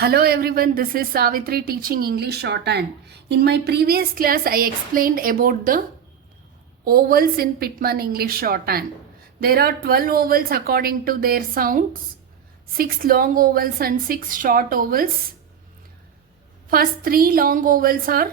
Hello everyone, this is Savitri teaching English Shorthand. In my previous class, I explained about the vowels in Pitman English Shorthand. There are 12 vowels according to their sounds, 6 long vowels and 6 short vowels. First 3 long vowels are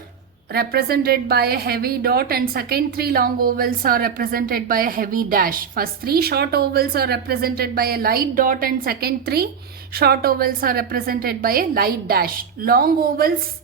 represented by a heavy dot and second 3 long vowels are represented by a heavy dash. First 3 short vowels are represented by a light dot and second 3 short vowels are represented by a light dash. Long vowels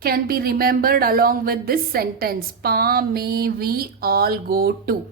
can be remembered along with this sentence. Pa, may, we all go to.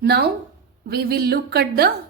Now we will look at the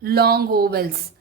long vowels.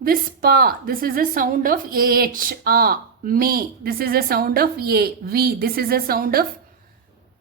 This pa, this is a sound of AH, A. May, this is a sound of A. We, this is a sound of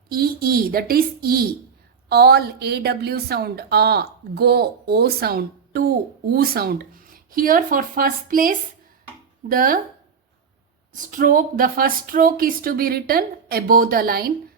EE, that is E. All, AW sound, A. Go, O sound. To, U sound. Here for first place, the first stroke is to be written above the line.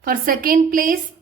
For second place,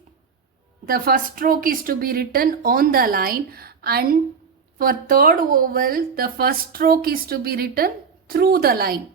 the first stroke is to be written on the line, and for third vowel, the first stroke is to be written through the line.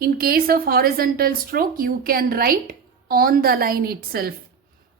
In case of horizontal stroke, you can write on the line itself.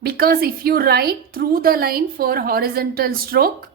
Because if you write through the line for horizontal stroke,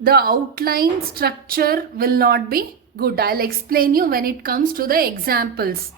the outline structure will not be good. I'll explain you when it comes to the examples.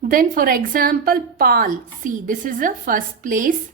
Then for example, pal. See, this is the first place.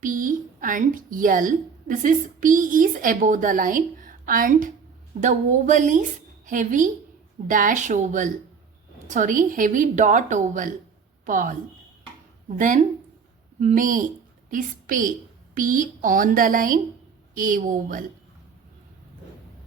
P and L. This is P is above the line and the vowel is heavy dash vowel. Sorry, heavy dot vowel. Pal. Then may is pay. P on the line. A vowel.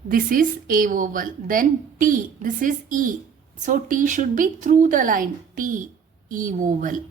This is A vowel. Then T. This is E. So T should be through the line. T. E vowel.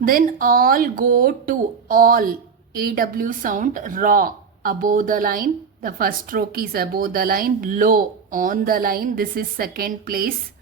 Then all go to. All. AW sound. Raw. Above the line. The first stroke is above the line. Low. On the line. This is second place.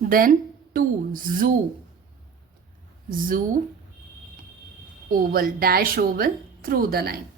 Then to. Zoo. Zoo. Oval. Dash oval. Through the line.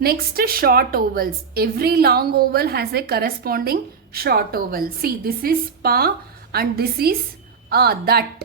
Next is short vowels. Every long vowel has a corresponding short vowel. See, this is pa and this is that.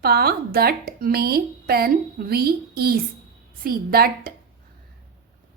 Pa, that, may, pen, we, is. See, that.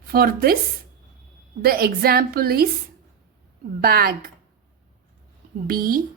For this, the example is bag. B,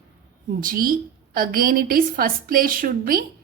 G. Again it is first place should be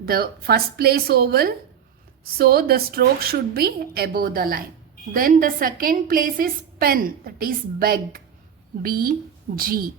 the first place vowel. So the stroke should be above the line. Then the second place is pen, that is beg. B, G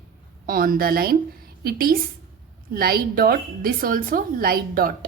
on the line. It is light dot, this also light dot.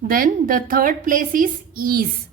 Then the third place is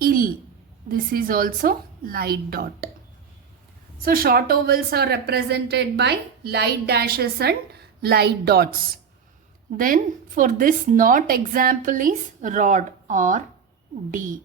ill. This is also light dot. So short vowels are represented by light dashes and light dots. Then for this not example is rod or D.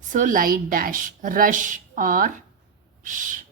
So light dash. Rush or sh,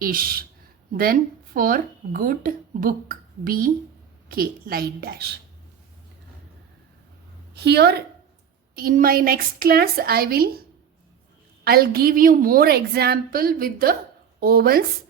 ish. Then for good, book, B, K, light dash. Here in my next class I'll give you more example with the vowels.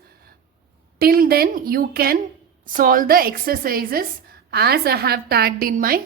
Till then you can solve the exercises as I have tagged in my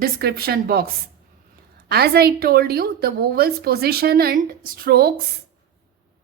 description box. As I told you, the vowels position and strokes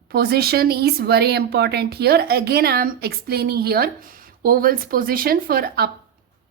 position is very important here. Again, I am explaining here. Vowels position for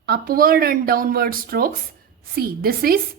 upward and downward strokes. See, this is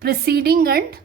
preceding and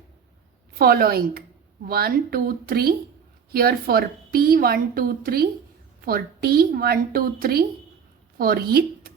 following. 1, 2, 3. Here for P, 1, 2, 3. For T, 1, 2, 3. For it,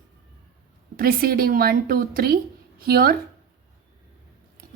preceding 1, 2, 3. Here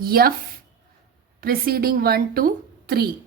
F preceding 1, 2, 3.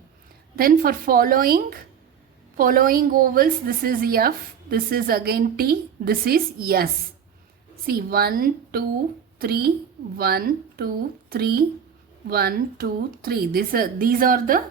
Then for following vowels, this is F, this is again T, this is S. See, 1, 2, 3, 1, 2, 3, 1, 2, 3. These are the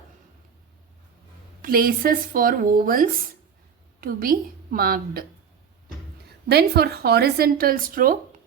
places for vowels to be marked. Then for horizontal stroke,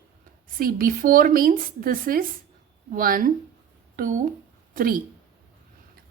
see, before means this is 1, 2, 3.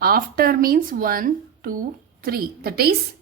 After means 1, 2, 3. That is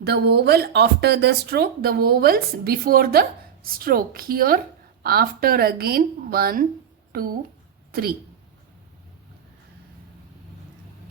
the vowel after the stroke, the vowels before the stroke. Here after again 1, 2, 3.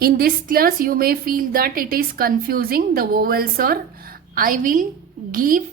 In this class you may feel that it is confusing, the vowels are. I will give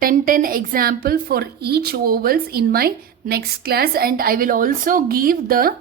10 example for each vowels in my next class, and I will also give the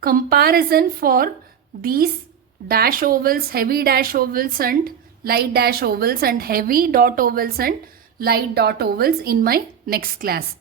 comparison for these dash vowels, heavy dash vowels and light dash vowels, and heavy dot vowels and light dot vowels in my next class.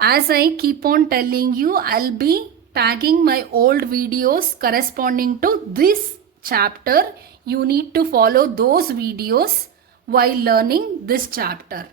As I keep on telling you, I'll be tagging my old videos corresponding to this chapter. You need to follow those videos while learning this chapter.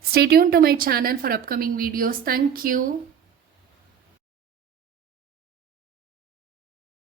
Stay tuned to my channel for upcoming videos. Thank you.